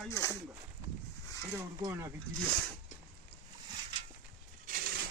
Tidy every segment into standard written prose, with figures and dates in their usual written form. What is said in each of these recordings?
Sasa hiyo funga. Ndio ulikuwa unafikiria.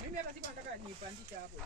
Mimi hata siku nataka nipandisha hapo.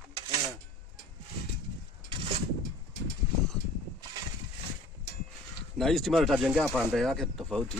Na hii stima tutajengea pande yake tofauti.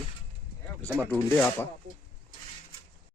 Tunasema tuunde hapa.